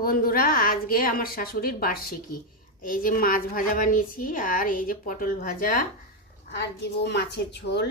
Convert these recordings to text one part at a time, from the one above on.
বন্ধুরা, আজকে আমার শাশুড়ির বার্ষিকী। এই যে মাছ ভাজা বানিয়েছি, আর এই যে পটল ভাজা, আর দিব মাছের ঝোল।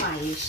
পায়েস,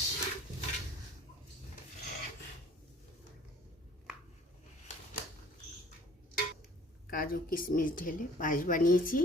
কাজু কিশমিশ ঢেলে পায়েস বানিয়েছি।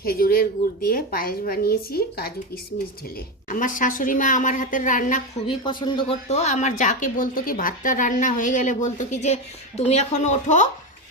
খেজুরের গুড় দিয়ে পায়েস বানিয়েছি, কাজু কিশমিশ ঢেলে। আমার শাশুড়ি মা আমার হাতের রান্না খুবই পছন্দ করতো। আমার যাকে বলতো কি, ভাতটা রান্না হয়ে গেলে বলতো কি যে তুমি এখন ওঠো,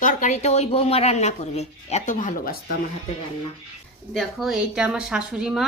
তরকারিটা ওই বৌমা রান্না করবে। এত ভালোবাসতো আমার হাতের রান্না। দেখো, এইটা আমার শাশুড়ি মা।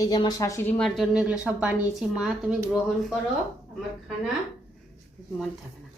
এই যে আমার শাশুড়ি মার জন্য এগুলো সব বানিয়েছি। মা, তুমি গ্রহণ করো আমার খানা। মনে থাকে না,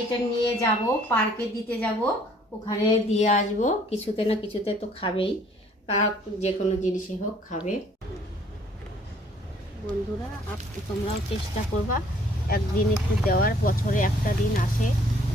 এটা নিয়ে যাব, পার্কে দিতে যাব, ওখানে দিয়ে আসবো। কিছুতে না কিছুতে তো খাবেই, যে কোনো জিনিসই হোক খাবে। বন্ধুরা, তোমরাও চেষ্টা করবা একদিন একটু দেওয়ার। বছরে একটা দিন আসে,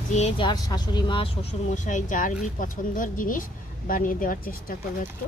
যে যার শাশুড়ি মা শ্বশুর মশাই যার পছন্দের জিনিস বানিয়ে দেওয়ার চেষ্টা করবে। একটু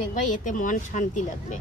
দেখবা, এতে মন শান্তি লাগবে।